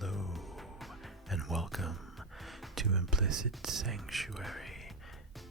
Hello, and welcome to Implicit Sanctuary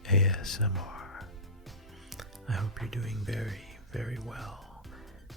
ASMR. I hope you're doing very, very well,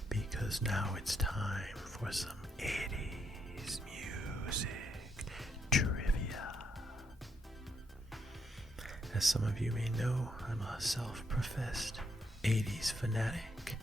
because now it's time for some 80s music trivia. As some of you may know, I'm a self-professed 80s fanatic,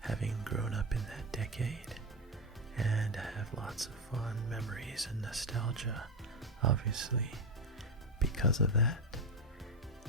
having grown up in that decade. And I have lots of fond memories and nostalgia, obviously, because of that.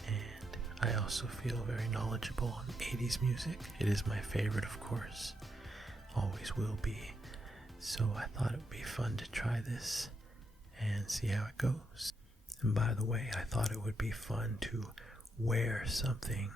And I also feel very knowledgeable on 80s music. It is my favorite, of course. Always will be. So I thought it would be fun to try this and see how it goes. And by the way, I thought it would be fun to wear something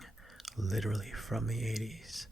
literally from the 80s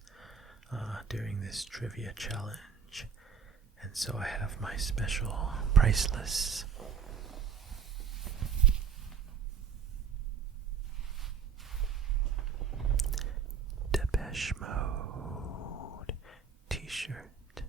during this trivia challenge. And so I have my special priceless Depeche Mode t-shirt.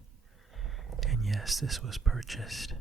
And yes, this was purchased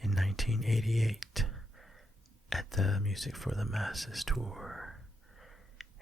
in 1988 at the Music for the Masses tour.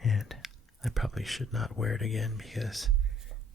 And I probably should not wear it again because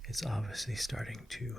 it's obviously starting to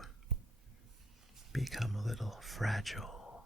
become a little fragile,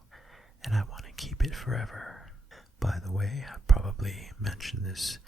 and I want to keep it forever. By the way, I've probably mentioned this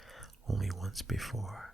only once before,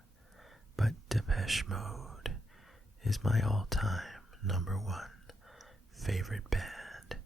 but Depeche Mode is my all-time number one favorite band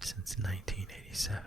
since 1987.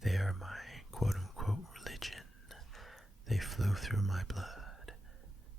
They are my quote-unquote religion. They flow through my blood,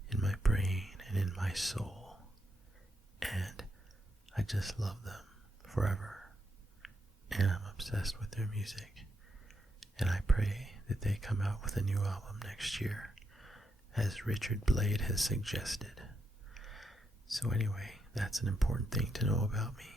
in my brain, and in my soul, and I just love them forever, and I'm obsessed with their music, and I pray that they come out with a new album next year, as Richard Blade has suggested. So anyway, that's an important thing to know about me.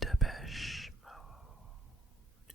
Depeche Mode.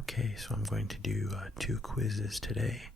Okay, so I'm going to do 2 quizzes today,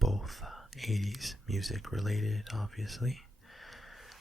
both 80s music related, obviously.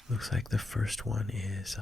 Looks like the first one is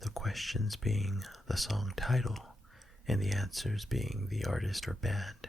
the questions being the song title and the answers being the artist or band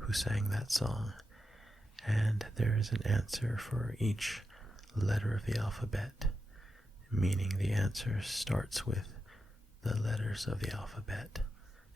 who sang that song. And there is an answer for each letter of the alphabet, meaning the answer starts with the letters of the alphabet,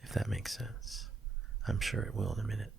if that makes sense. I'm sure it will in a minute.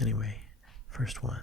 Anyway, first one.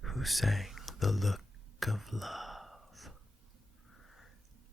Who sang The Look of Love?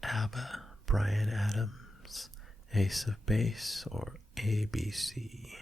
ABBA, Bryan Adams, Ace of Base, or ABC?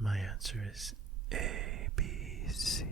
My answer is ABC.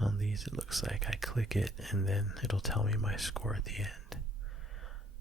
On these, it looks like I click it and then it'll tell me my score at the end.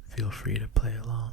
Feel free to play along.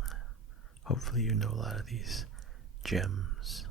Hopefully you know a lot of these gems.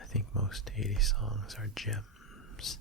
I think most 80s songs are gems.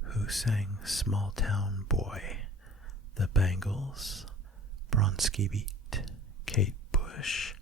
Who sang Small Town Boy? The Bangles, Bronski Beat, Kate Bush,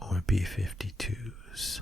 or B-52s?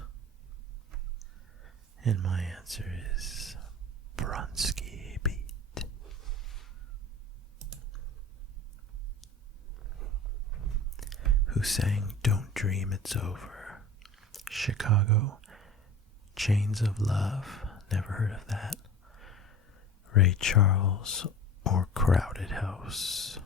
And my answer is Bronski Beat. Who sang Don't Dream It's Over? Chicago, Chains of Love, never heard of that, Ray Charles, or Crowded House?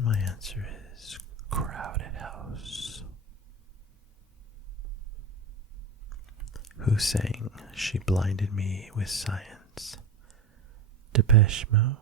My answer is Crowded House. Who sang She Blinded Me with Science? Depeche Mode,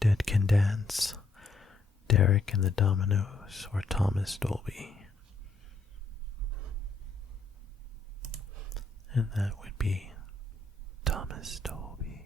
Dead Can Dance, Derek and the Dominoes, or Thomas Dolby? And that would be Thomas Dolby.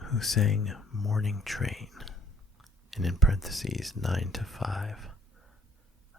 Who sang Morning Train? And in parentheses, 9 to 5.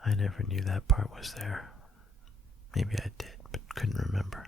I never knew that part was there. Maybe I did, but couldn't remember.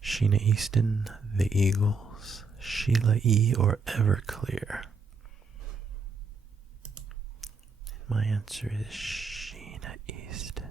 Sheena Easton, The Eagles, Sheila E., or Everclear? My answer is Sheena Easton.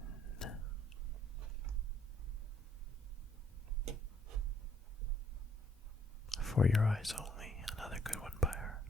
Eyes Only, another good one by her.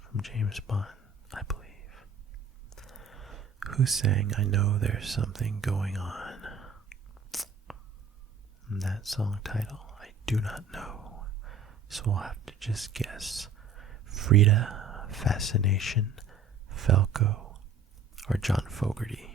From James Bond, I believe. Who sang I Know There's Something Going On? That song title, I do not know, so I'll have to just guess. Frida, Fascination, Falco, or John Fogerty.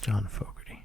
John Fogerty.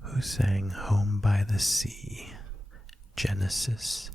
Who sang Home by the Sea? Genesis,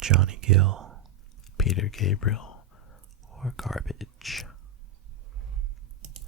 Johnny Gill, Peter Gabriel, or Garbage?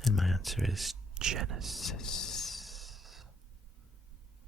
And my answer is Genesis.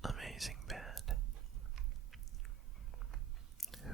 Amazing band.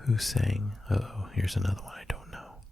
Who sang, here's another one I don't know.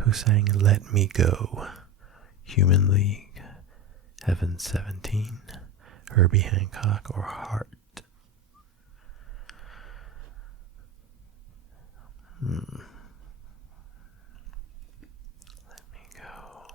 Who sang Let Me Go? Human League, Heaven 17, Herbie Hancock, or Heart? Let me go.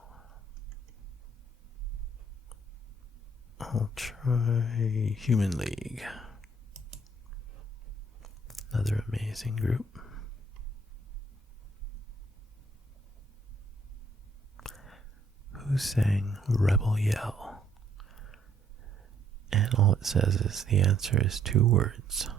I'll try Human League. Another amazing group. Who sang Rebel Yell? And all it says is the answer is 2 words.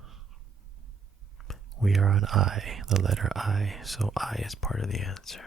We are on I, the letter I, so I is part of the answer.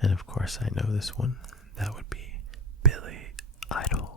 And of course I know this one. That would be Billy Idol.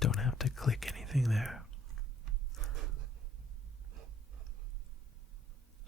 Don't have to click anything there.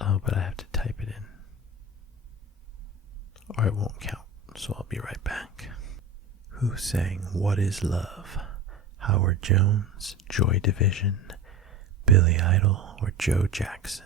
Oh, but I have to type it in, or it won't count, so I'll be right back. Who sang What Is Love? Howard Jones, Joy Division, Billy Idol, or Joe Jackson?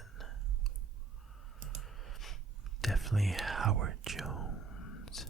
Definitely Howard Jones.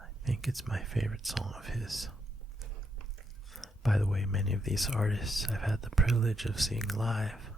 I think it's my favorite song of his. By the way, many of these artists I've had the privilege of seeing live,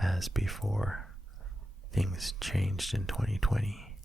as before things changed in 2020.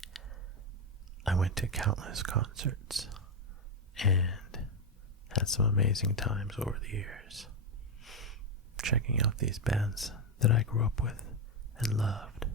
I went to countless concerts and had some amazing times over the years, checking out these bands that I grew up with and loved.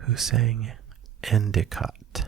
Who sang Endicott?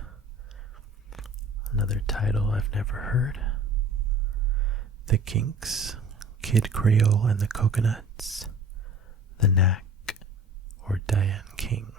Another title I've never heard. The Kinks, Kid Creole and the Coconuts, The Knack, or Diane King?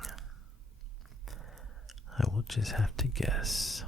I will just have to guess.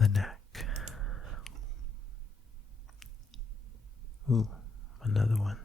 The Knack. Ooh, another one.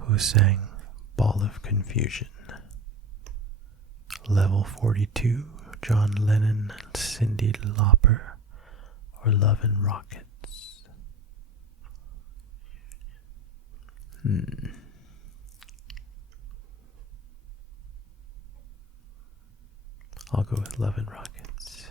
Who sang Ball of Confusion? Level 42, John Lennon, Cyndi Lauper, or Love and Rockets? I'll go with Love and Rockets.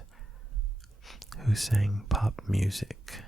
Who sang Pop Music?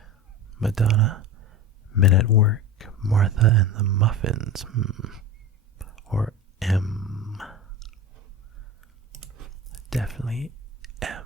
Madonna, Men at Work, Martha and the Muffins, or M? Definitely M.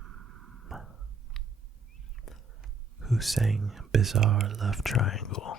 Who sang Bizarre Love Triangle?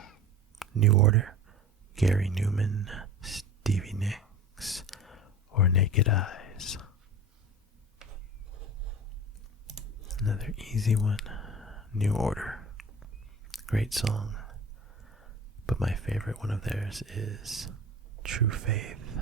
New Order, Gary Newman, Stevie Nicks, or Naked Eyes? Another easy one. New Order. Great song. But my favorite one of theirs is True Faith.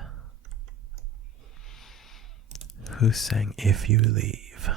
Who sang If You Leave?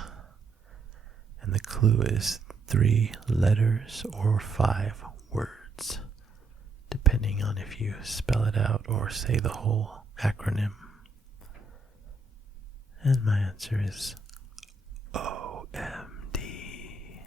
And the clue is 3 letters or 5 words, depending on if you spell it out or say the whole acronym. And my answer is OMD. Be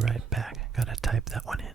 right back. Gotta type that one in.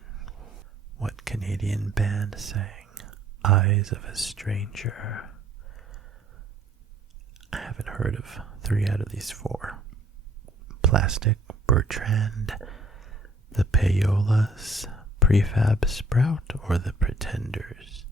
What Canadian band sang Eyes of a Stranger? I haven't heard of 3 out of these 4. Plastic Bertrand, the Payolas, Prefab Sprout, or the Pretenders?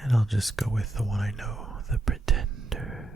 And I'll just go with the one I know, The Pretender.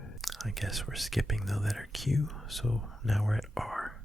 I guess we're skipping the letter Q, so now we're at R.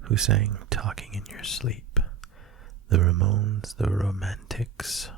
Who sang Talking in Your Sleep? The Ramones, the Romantics,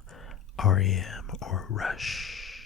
REM, or Rush?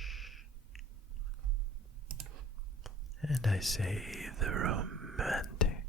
And I say the Romantics.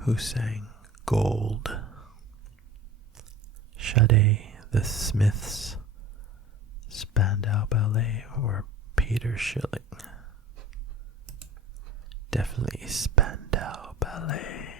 Who sang Gold? Sade, the Smiths, Spandau Ballet, or Peter Schilling? Definitely Spandau Ballet.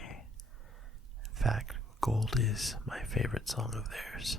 In fact, Gold is my favorite song of theirs.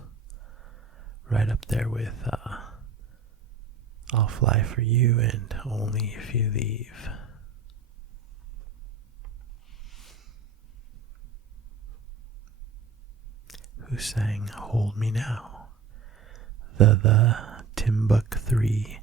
Right up there with I'll Fly for You and Only If You Leave. Who sang Hold Me Now? The Timbuk 3,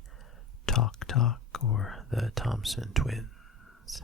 Talk Talk, or the Thompson Twins?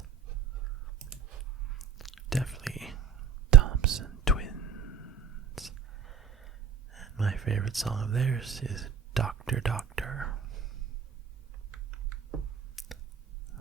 Definitely Thompson Twins. And my favorite song of theirs is Doctor Doctor.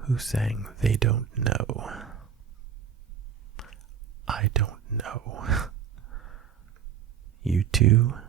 Who sang They Don't Know? I don't know. U2,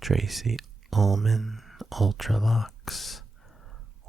Tracy Ullman, Ultravox,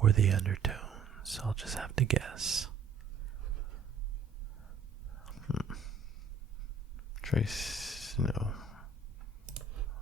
or The Undertones? I'll just have to guess. Trace, no.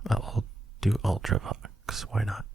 I'll do Ultravox. Why not?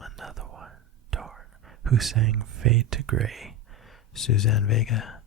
Another one. Darn. Who sang Fade to Grey? Suzanne Vega,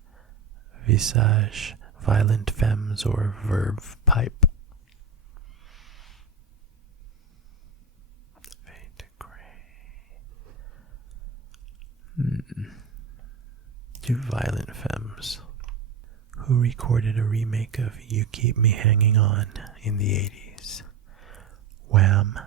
Visage, Violent Femmes, or Verve Pipe? Fade to Grey. Do Violent Femmes. Who recorded a remake of You Keep Me Hanging On in the 80s? Wham,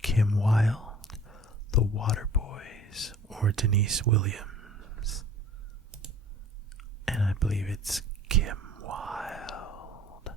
Kim Wilde, The Waterboys, or Denise Williams? And I believe it's Kim Wilde.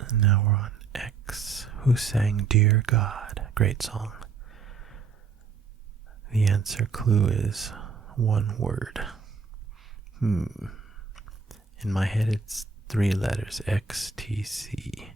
And now we're on X. Who sang Dear God? Great song. The answer clue is one word. In my head it's 3 letters, XTC.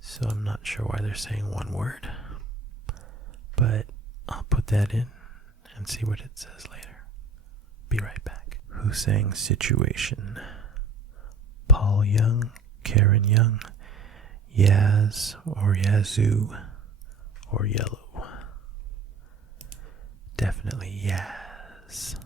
So I'm not sure why they're saying one word. But I'll put that in and see what it says later. Be right back. Who sang Situation? Paul Young, Karen Young, Yaz or Yazoo, or Yellow? Definitely Yaz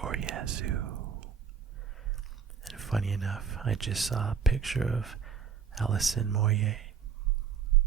or Yazoo. And funny enough, I just saw a picture of Alison Moyet.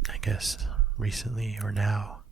I guess recently or now.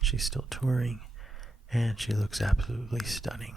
She's still touring, and she looks absolutely stunning.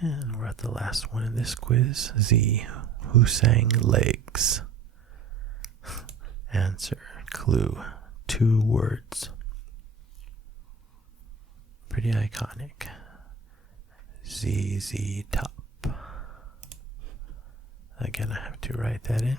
And we're at the last one in this quiz. Z. Who sang Legs? Answer clue, 2 words. Pretty iconic. ZZ Top. Again, I have to write that in.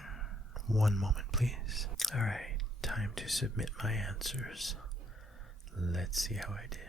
One moment, please. Alright, time to submit my answers. Let's see how I did.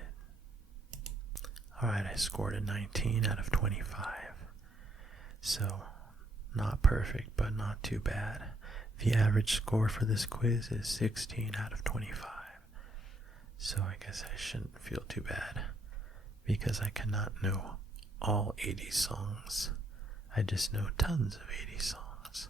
Alright, I scored a 19 out of 25. So, not perfect, but not too bad. The average score for this quiz is 16 out of 25. So I guess I shouldn't feel too bad, because I cannot know all 80s songs. I just know tons of 80s songs.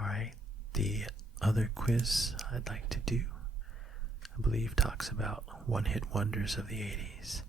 Alright, the other quiz I'd like to do, I believe, talks about one-hit wonders of the 80s.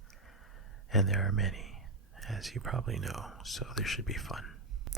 And there are many, as you probably know, so this should be fun.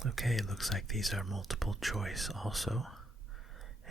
Okay, it looks like these are multiple choice also.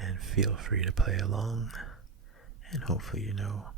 And feel free to play along. And hopefully you know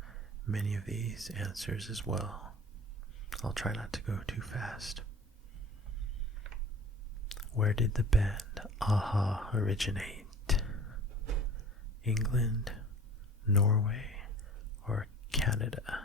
many of these answers as well. I'll try not to go too fast. Where did the band Aha originate? England, Norway, or Canada?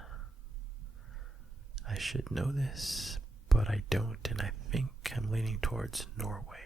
I should know this, but I don't, and I think I'm leaning towards Norway.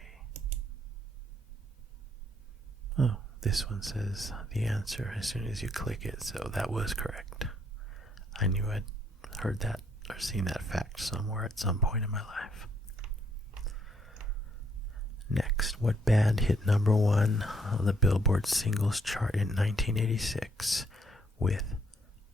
Oh, this one says the answer as soon as you click it, so that was correct. I knew I'd heard that or seen that fact somewhere at some point in my life. Next, what band hit number 1 on the Billboard singles chart in 1986 with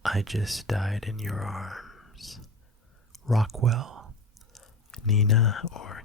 I Just Died in Your Arms? Rockwell, Nina, or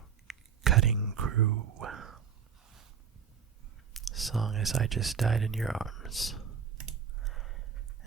Cutting Crew? Song is I Just Died in Your Arms.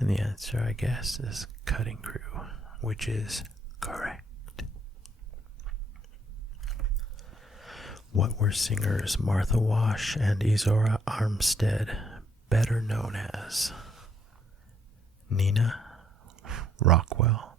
And the answer, I guess, is Cutting Crew, which is correct. What were singers Martha Wash and Izora Armstead better known as? Nina, Rockwell,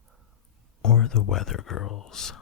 or the Weather Girls?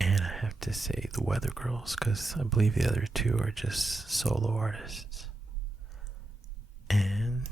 And I have to say the Weather Girls because I believe the other two are just solo artists. And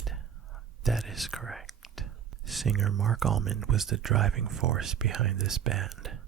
that is correct. Singer Mark Almond was the driving force behind this band,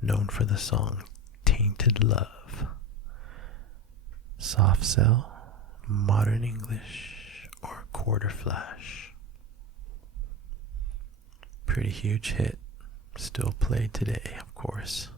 known for the song Tainted Love. Soft Cell, Modern English, or Quarter Flash? Pretty huge hit, still played today, of course.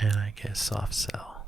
And I guess Soft Cell,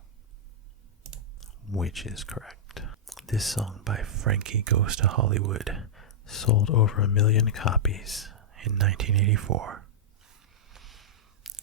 which is correct. This song by Frankie Goes to Hollywood sold over 1 million copies in 1984.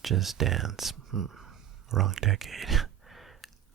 Just Dance, wrong decade.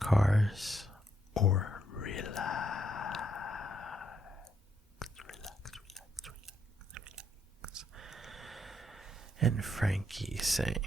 Cars, or Relax. And Frankie sang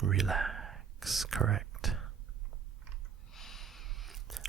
Relax, correct.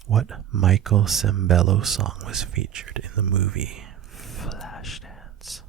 What Michael Sembello song was featured in the movie Flashdance?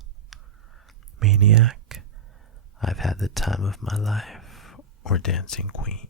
Maniac, I've Had the Time of My Life, or Dancing Queen?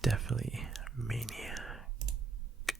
Definitely Maniac.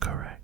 Correct.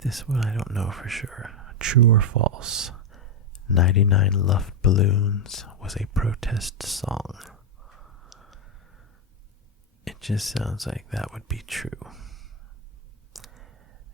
This one I don't know for sure. True or false? 99 Luft Balloons was a protest song. It just sounds like that would be true.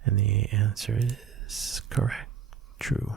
And the answer is correct. True.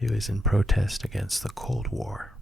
It was in protest against the Cold War.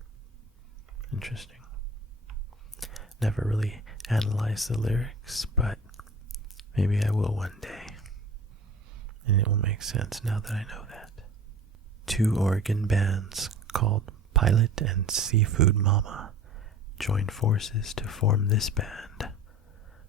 Interesting. Never really analyzed the lyrics, but maybe I will one day. And it will make sense now that I know that. 2 Oregon bands called Pilot and Seafood Mama joined forces to form this band,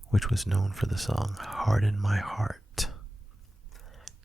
which was known for the song Harden My Heart.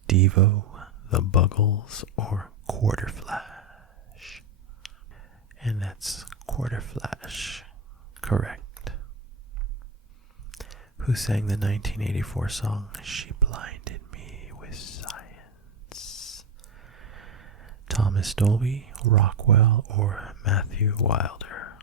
Devo, The Buggles, or Quarter Flash? And that's Quarter Flash. Correct. Who sang the 1984 song She Blinded Me with Science? Thomas Dolby, Rockwell, or Matthew Wilder?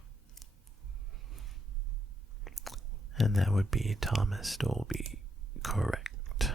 And that would be Thomas Dolby. Correct.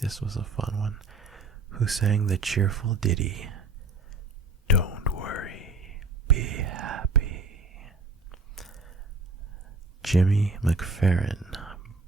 This was a fun one. Who sang the cheerful ditty, Don't Worry, Be Happy? Jimmy McFerrin,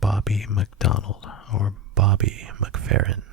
Bobby McDonald, or Bobby McFerrin?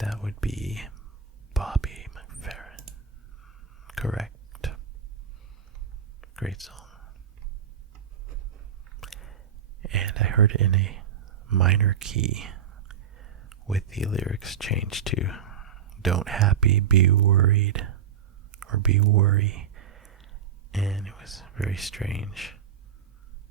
That would be Bobby McFerrin. Correct. Great song. And I heard it in a minor key with the lyrics changed to Don't Happy, Be Worried, or Be Worry. And it was very strange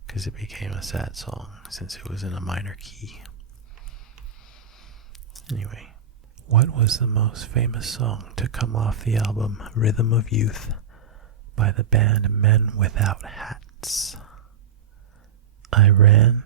because it became a sad song since it was in a minor key. Anyway, what was the most famous song to come off the album Rhythm of Youth by the band Men Without Hats? I Ran,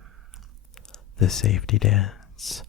The Safety Dance,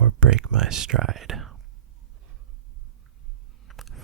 or Break My Stride?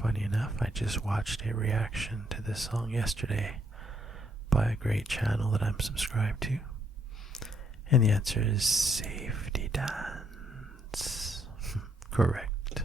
Funny enough, I just watched a reaction to this song yesterday by a great channel that I'm subscribed to. And the answer is Safety Dance. Correct.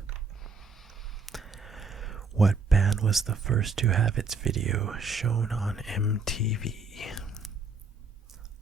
What band was the first to have its video shown on MTV?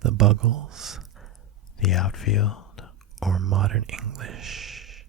The Buggles, The Outfield, or Modern English?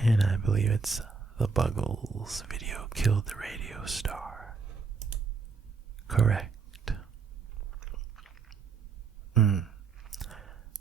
And I believe it's The Buggles video killed the radio star. Correct.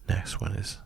Next one is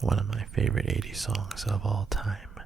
one of my favorite 80s songs of all time.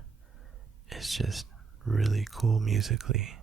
It's just really cool musically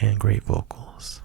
and great vocals.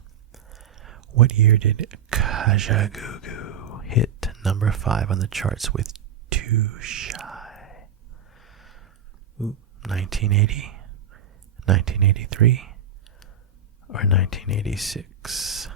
What year did Kajagoogoo hit number 5 on the charts with Too Shy? 1980, 1983, or 1986?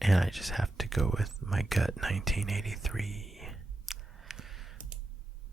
And I just have to go with my gut, 1983.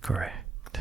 Correct.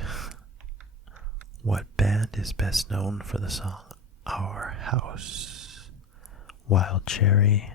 What band is best known for the song Our House? Wild Cherry,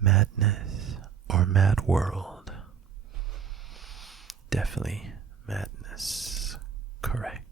Madness, or Mad World? Definitely Madness. Correct.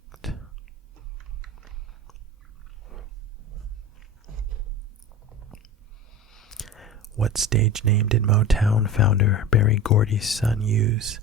What stage name did Motown founder Berry Gordy's son use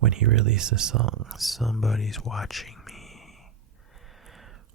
when he released the song Somebody's Watching Me?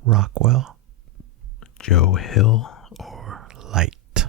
Rockwell, Joe Hill, or Light?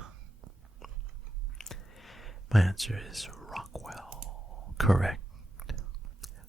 My answer is Rockwell. Correct.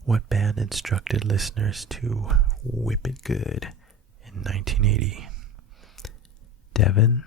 What band instructed listeners to whip it good in 1980? Devin?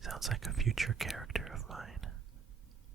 Sounds like a future character of mine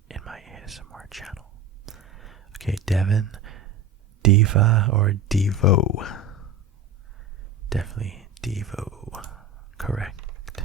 in my ASMR channel. Okay, Devin, Diva, or Devo? Definitely Devo. Correct.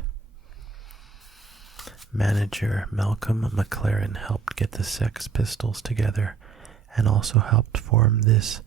Manager Malcolm McLaren helped get the Sex Pistols together and also helped form this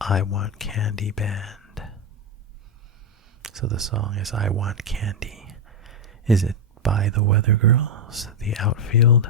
I Want Candy band. So the song is I Want Candy. Is it By the Weather Girls, The Outfield,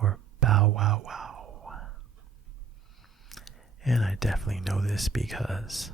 or Bow Wow Wow? And I definitely know this because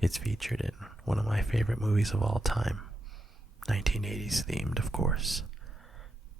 it's featured in one of my favorite movies of all time, 1980s themed, of course,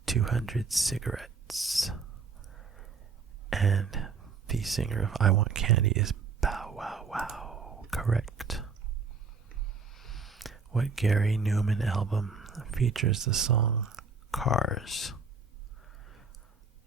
200 Cigarettes. And the singer of I Want Candy is Bow Wow Wow. Correct. What Gary Newman album features the song Cars?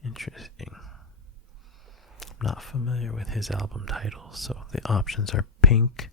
Interesting. I'm not familiar with his album titles, so the options are Pink,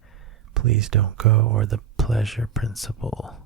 Please Don't Go, or The Pleasure Principle.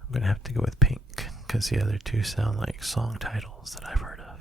I'm going to have to go with Pink, because the other two sound like song titles that I've heard of.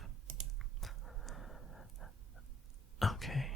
Okay,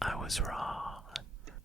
I was wrong.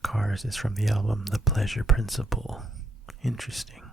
Cars is from the album The Pleasure Principle. Interesting.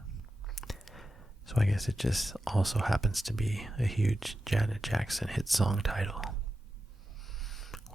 So I guess it just also happens to be a huge Janet Jackson hit song title.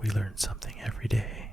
We learn something every day.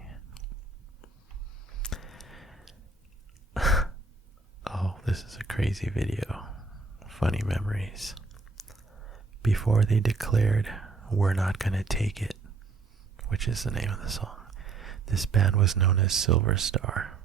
Oh, this is a crazy video. Funny memories. Before they declared We're Not Gonna Take It, which is the name of the song, this band was known as Silver Star.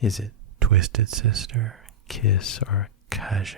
Is it Twisted Sister, Kiss, or Kajagoogoo?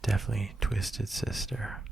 Definitely Twisted Sister.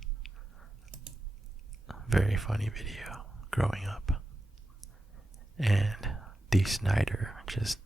Very funny video growing up. And Dee Snider just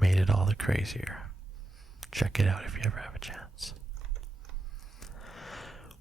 made it all the crazier. Check it out if you ever have a chance.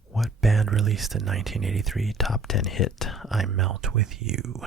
What band released the 1983 top 10 hit I Melt With You?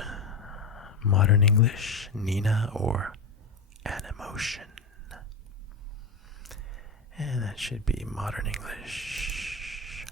Modern English, Nina, or Animotion? And that should be Modern English.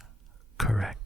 Correct.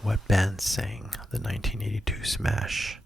What band sang the 1982 smash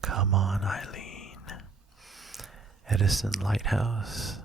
Come On Eileen? Edison Lighthouse,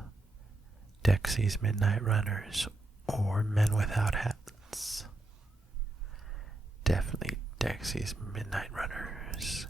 Dexy's Midnight Runners, or Men Without Hats? Definitely Dexy's Midnight Runners.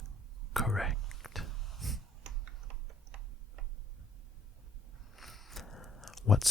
Correct.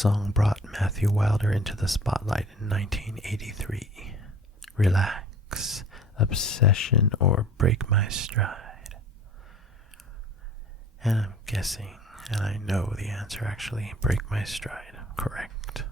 song brought Matthew Wilder into the spotlight in 1983? Relax, Obsession, or Break My Stride? And I'm guessing, and I know the answer actually, Break My Stride. Correct.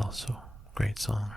Also, great song.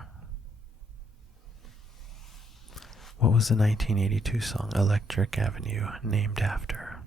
What was the 1982 song Electric Avenue named after?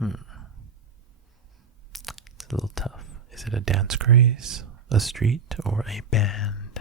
It's a little tough. Is it a dance craze, a street, or a band?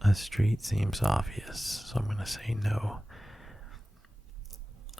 A street seems obvious, so I'm going to say no.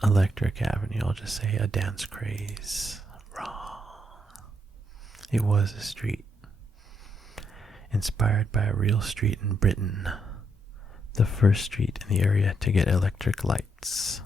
Electric Avenue, I'll just say a dance craze. Wrong. It was a street. Inspired by a real street in Britain. The first street in the area to get electric lights.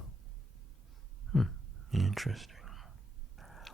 Interesting.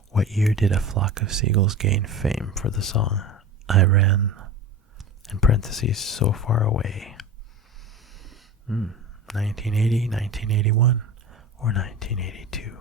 What year did A Flock of Seagulls gain fame for the song I Ran, in parentheses, So Far Away? 1980, 1981, or 1982?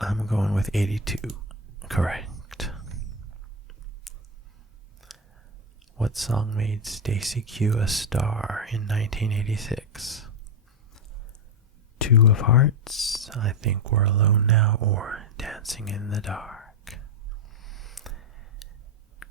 I'm going with 82. Correct. What song made Stacey Q a star in 1986? Two of Hearts, I Think We're Alone Now, or Dancing in the Dark?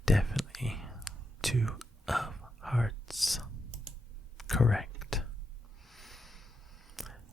Definitely Two of Hearts. Correct.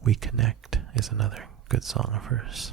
We Connect is another good song of hers.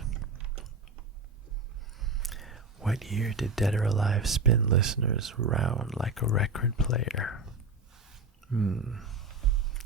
What year did Dead or Alive spin listeners round like a record player?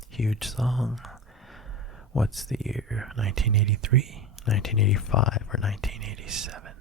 Huge song. What's the year? 1983, 1985, or 1987?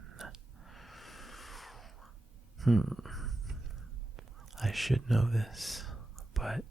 I should know this, but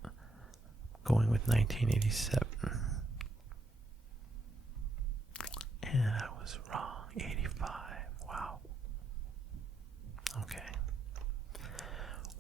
going with 1987. And I was wrong. 85. Wow. Okay.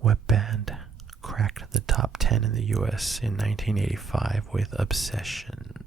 What band cracked the top 10 in the US in 1985 with Obsession?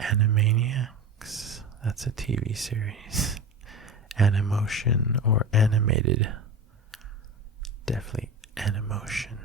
Animaniacs? That's a TV series. Animotion or Animated? Definitely Animotion.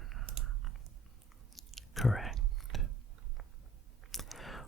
Correct.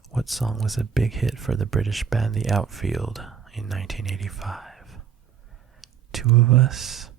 What song was a big hit for the British band The Outfield in 1985? Two of Us,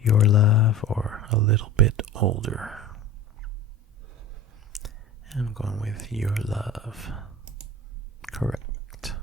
Your Love, or A Little Bit Older? And I'm going with Your Love. Correct.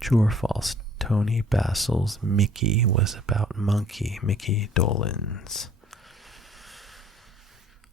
True or false? Tony Bassel's Mickey was about Monkey Mickey Dolenz.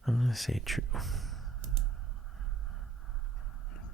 I'm going to say true.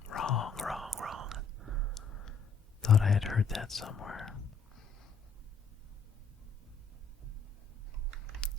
Wrong. Thought I had heard that somewhere.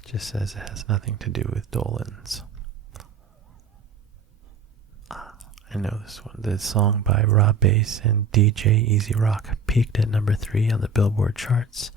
Just says it has nothing to do with Dolenz. I know this one. The song by Rob Bass and DJ Easy Rock peaked at number 3 on the Billboard charts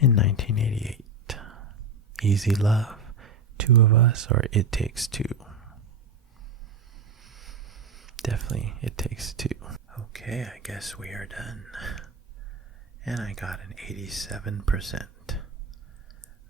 in 1988. Easy Love, Two of Us, or It Takes Two? Definitely It Takes Two. Okay, I guess we are done. And I got an 87%.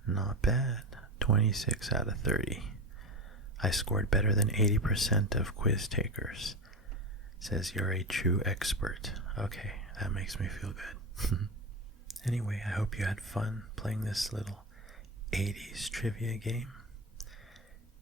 Not bad. 26 out of 30. I scored better than 80% of quiz takers. Says you're a true expert. Okay, that makes me feel good. Anyway, I hope you had fun playing this little 80s trivia game.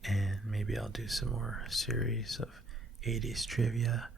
And maybe I'll do some more series of 80s trivia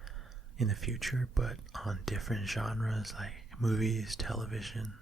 in the future, but on different genres like movies, television,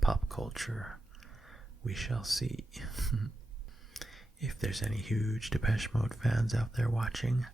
pop culture. We shall see. If there's any huge Depeche Mode fans out there watching,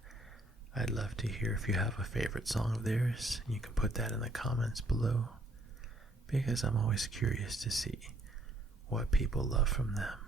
I'd love to hear if you have a favorite song of theirs. You can put that in the comments below, because I'm always curious to see what people love from them.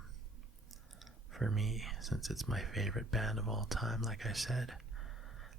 For me, since it's my favorite band of all time, like I said,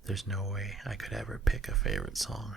there's no way I could ever pick a favorite song.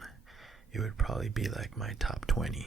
It would probably be like my top 20,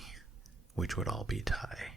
which would all be tie.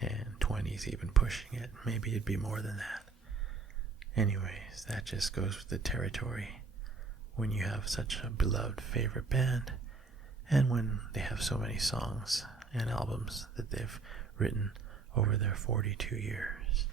and 20s even pushing it. Maybe it'd be more than that. Anyways, that just goes with the territory when you have such a beloved favorite band, and when they have so many songs and albums that they've written over their 42 years.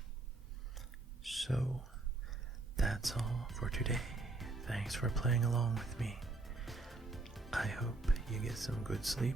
So, that's all for today. Thanks for playing along with me. I hope you get some good sleep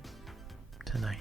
tonight,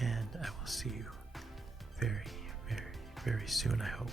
and I will see you very, very, very soon, I hope.